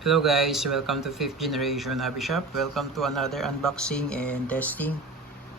Hello guys, welcome to 5th generation Hobby Shop. Welcome to another unboxing and testing.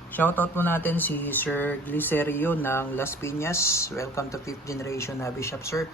Shoutout po natin si Sir Glicerio ng Las Piñas. Welcome to 5th generation Hobby Shop, sir.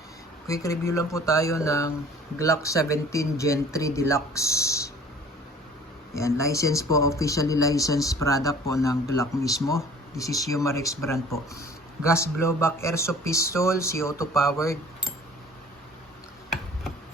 Quick review lang po tayo ng Glock 17 Gen 3 Deluxe. Yan, license po, officially licensed product po ng Glock mismo. This is Umarex brand po. Gas blowback airsoft pistol, CO2 powered.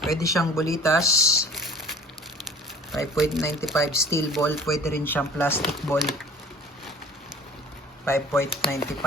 Pwede siyang bulitas, 5.95 steel ball. Pwede rin siyang plastic ball, 5.95.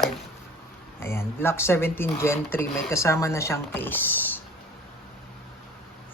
Ayan, Glock 17 Gen 3. May kasama na siyang case.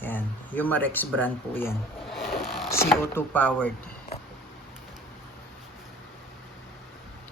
Ayan, Umarex brand po yan. CO2 powered.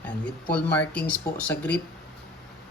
Ayan, with full markings po sa grip.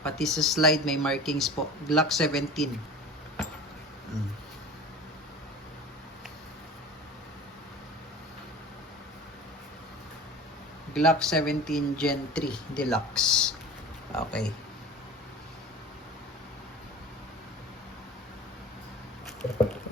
Pati sa slide may markings po. Glock 17. Glock 17 Gen 3 Deluxe. Okay.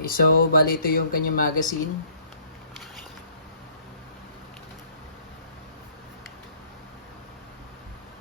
So, bali ito yung kanyang magazine.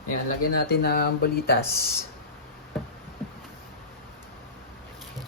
Ayan, lagyan natin ng bulitas.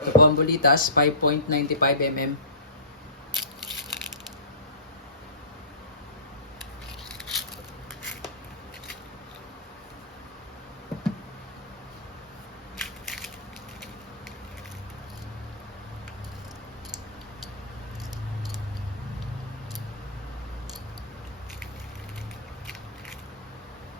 Ito po ang bulitas, 5.95 mm.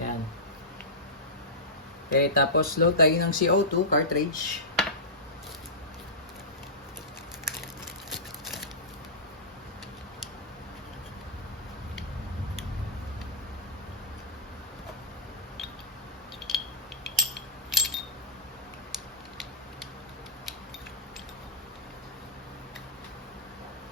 Ayan. Okay, tapos load tayo ng CO2 cartridge.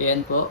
Ayan po.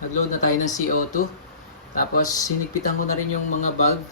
Nag-load na tayo ng CO2. Tapos, sinigpitan ko na rin yung mga valve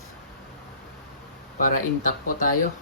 para intact po tayo.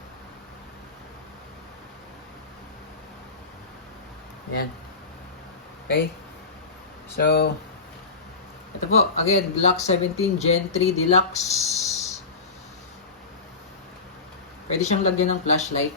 Ayan. Okay. So, ito po. Again, Glock 17 Gen 3 Deluxe. Pwede siyang lagyan ng flashlight.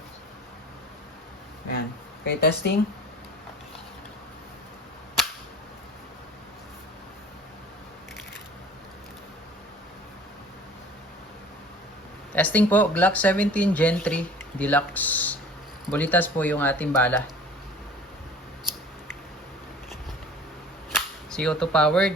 Ayan. Okay, testing. Testing po, Glock 17 Gen 3 Deluxe. Bulitas po yung ating bala. CO2 powered.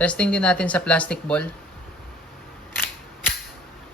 Testing din natin sa plastic ball.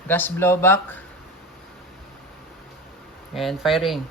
Gas blowback. And firing.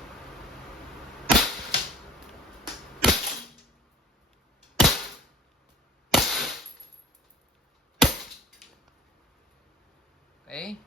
Okay.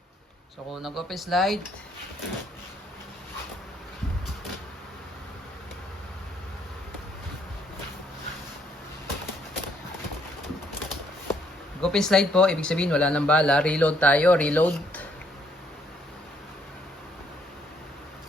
So, kung nag-open slide, open slide po, ibig sabihin wala nang bala. Reload tayo, reload.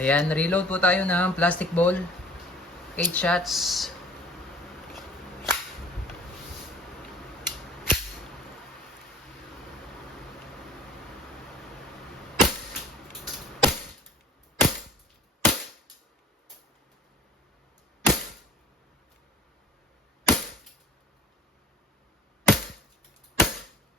Ayan, reload po tayo ng plastic ball. 8 shots.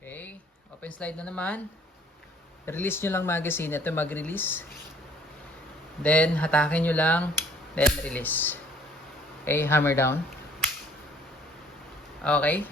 Okay, open slide na naman. Release nyo lang magazine. Ito mag-release. Then, hatakin nyo lang. Then, release. Okay, hammer down. Okay.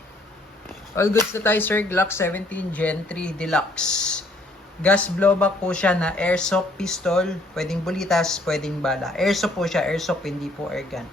All goods na tayo, sir. Glock 17 Gen 3 Deluxe. Gas blowback po siya na airsoft pistol. Pwedeng bulitas, pwedeng bala. Airsoft po siya. Airsoft, hindi po airgun.